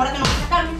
agora que non vai sacarme.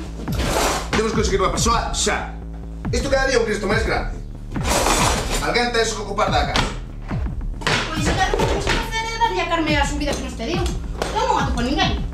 Temos que conseguir unha persoa xa. Isto cada día é un Cristo máis grande. Alguén ten que ocupar da casa. Pois o que temos que facer é darlle a Carme a subida que nos pediu. Non atopo ninguén.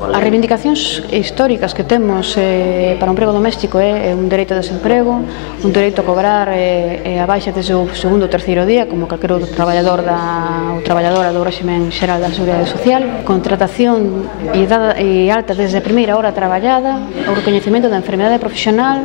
As reivindicacións históricas que temos para o emprego doméstico é un dereito de desemprego, un dereito a cobrar a baixa desde o segundo ou terceiro día, como calquer outro traballador ou traballadora do réximen xeral da Seguridade Social, contratación e alta desde a primeira hora traballada, o recoñecemento da enfermedade profesional,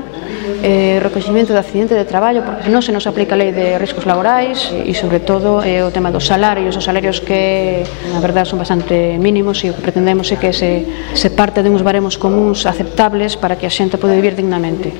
o recoñecemento de accidente de traballo, porque non se nos aplica a lei de riscos laborais e, sobre todo, o tema dos salarios, os salarios que, na verdade, son bastante mínimos e o que pretendemos é que se parte de uns baremos comuns aceptables para que a xente pode vivir dignamente.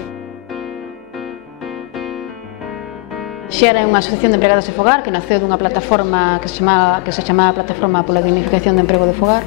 Xera é unha asociación de empregadas de fogar que naceu dunha plataforma que se chamaba Plataforma pola Dignificación do Emprego de Fogar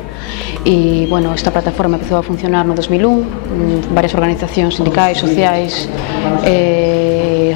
e, bueno, esta plataforma empezou a funcionar no 2001, varias organizacións sindicais, sociais,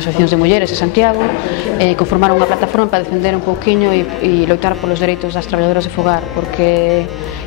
asociacións de mulleres de Santiago, conformaron unha plataforma para defender un pouquiño e loitar polos dereitos das traballadoras de fogar, porque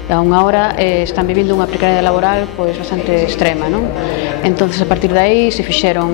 a unha hora están vivindo unha precariedade laboral pois bastante extrema, non? Entonces, a partir de aí se fixeron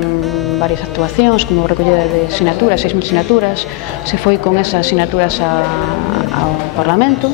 varias actuacións, como recollida de sinaturas, 6.000 sinaturas, se foi con esas sinaturas ao Parlamento,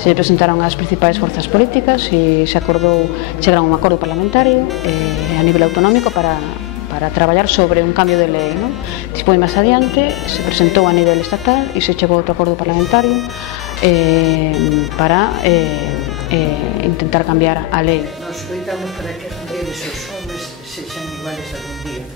se presentaron as principais forzas políticas e se chegaron a un acordo parlamentario a nivel autonómico para traballar sobre un cambio de lei, non? Despois, máis adiante, se presentou a nivel estatal e se chegou a outro acordo parlamentario para intentar cambiar a lei. Nos loitamos para que as mulleres e os homes sexan iguales algún día.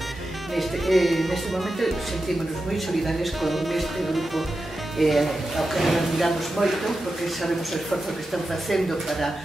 Neste momento sentímonos moi solidarios con este grupo ao que nos admiramos moito, porque sabemos o esforzo que están facendo para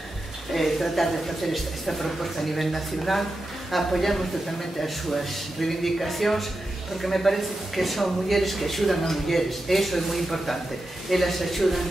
tratar de facer esta proposta a nivel nacional. Apoiamos totalmente as súas reivindicacións, porque me parece que son mulleres que axudan a mulleres, e iso é moi importante. Elas axudan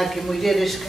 a que mulleres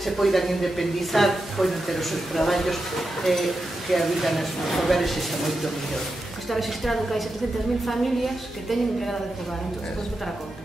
se poidan independizar, poidan ter os seus traballos, que a vida nos fogares sexa moito mellor. Está registrado que hai 700.000 familias que teñen empregada de fogar, entón podes votar a conta.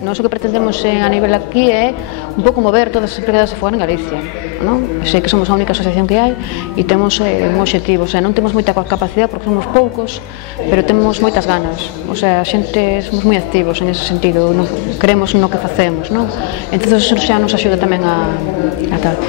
Nós o que pretendemos a nivel aquí é un pouco mover todas as empregadas de fogar en Galicia, non? Sei que somos a única asociación que hai e temos un obxectivo, non temos moita capacidade porque somos poucos, pero temos moitas ganas, a xente somos moi activos en ese sentido, creemos no que facemos, non? Entón eso xa nos axuda tamén a tal.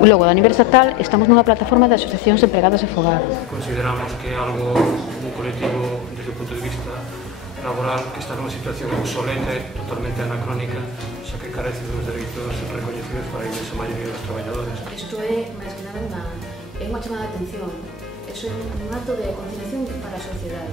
Logo, a nivel estatal, estamos nunha plataforma de asociacións de empregadas de fogar. Consideramos que é algo un colectivo desde o punto de vista laboral que está nunha situación obsoleta e totalmente anacrónica, xa que carece dos dereitos recoñecidos para a inmensa maioría dos traballadores. Isto é, máis que nada, unha chamada de atención. Iso é un acto de conciliación para a sociedade.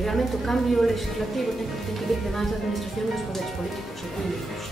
Realmente o cambio legislativo ten que vir de máis da administración dos poderes políticos e públicos.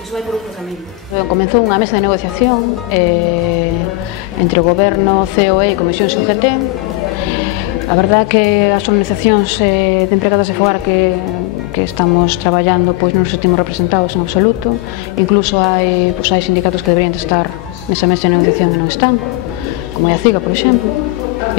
Iso vai por outro camiño. Comezou unha mesa de negociación entre o Goberno, COE e Comisión UGT. A verdade é que as organizacións de empregadas de fogar que estamos traballando pois non nos sentimos representados en absoluto, incluso hai sindicatos que deberían estar nesa mesa de negociación e non están, como é a CIGA, por exemplo,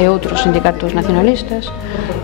e outros sindicatos nacionalistas,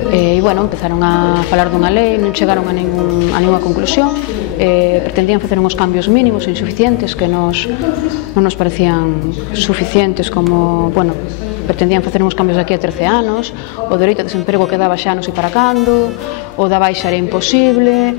e, bueno, empezaron a falar dunha lei, non chegaron a ninguna conclusión, pretendían facer uns cambios mínimos e insuficientes que non nos parecían suficientes, como, bueno, pretendían facer uns cambios aquí a 13 anos, o dereito a desemprego quedaba xa non sei para cando, o da baixa era imposible,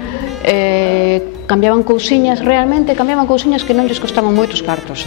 cambiaban cousiñas, realmente cambiaban cousiñas que non lles costaban moitos cartos.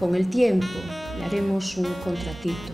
Con el tiempo le haremos un contratito.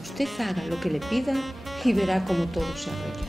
Usted haga lo que le pidan y verá como todo se arregla.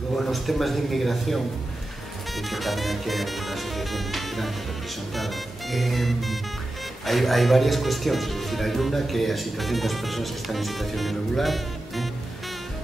Luego, los temas de inmigración, que también aquí hay una asociación de inmigrantes representada, hay varias cuestiones, es decir, hay una que é a situación das persoas que están en situación irregular,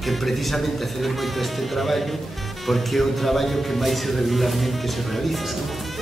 que precisamente acceden moito a este traballo porque é o traballo que máis irregularmente se realiza.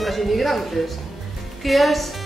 As inmigrantes que as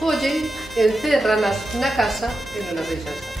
collen, encérralas na casa e non as deixan salir.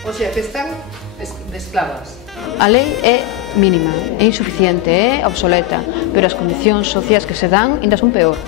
O sea, que están de esclavas. A lei é mínima, é insuficiente, é obsoleta, pero as condicións sociais que se dan ainda son peor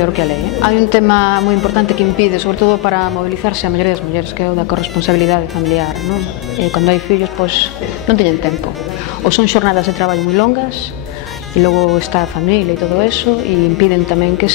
que a lei. Hai un tema moi importante que impide, sobre todo para mobilizarse a maioría das mulleres, que é o da corresponsabilidade familiar, non? Cando hai fillos, pois, non teñen tempo. Ou son xornadas de traballo moi longas, e logo está a familia e todo eso, e impiden tamén que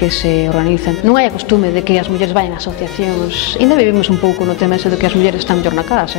que se organizan. Non hai a costume de que as mulleres vayan a asociacións. Ainda vivimos un pouco no tema ese de que as mulleres están mellor na casa.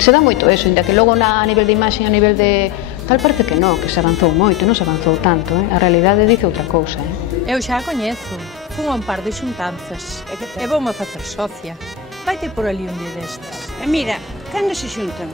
Se dá moito eso, ainda que logo a nivel de imaxe, a nivel de tal, parece que non, que se avanzou moito, non se avanzou tanto. A realidade dice outra cousa. Eu xa a coñezo, fun a un par de xuntanzas e voume facer socia. Vaite por ali un día destes. E mira, cando se xuntan?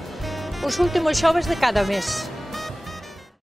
Os últimos xoves de cada mes.